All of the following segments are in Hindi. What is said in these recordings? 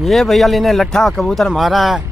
ये भैया ने लट्ठा कबूतर मारा है,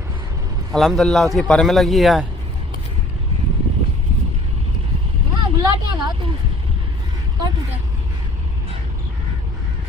अल्हम्दुलिल्लाह उसकी पर में लगी है।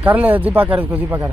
कर ले दीपा, कर इसको दीपा कर।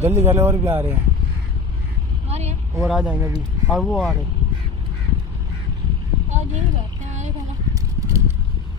जल्दी कर ले, और भी आ रहे हैं, और आ जाएंगे अभी, और वो आ रहे हैं।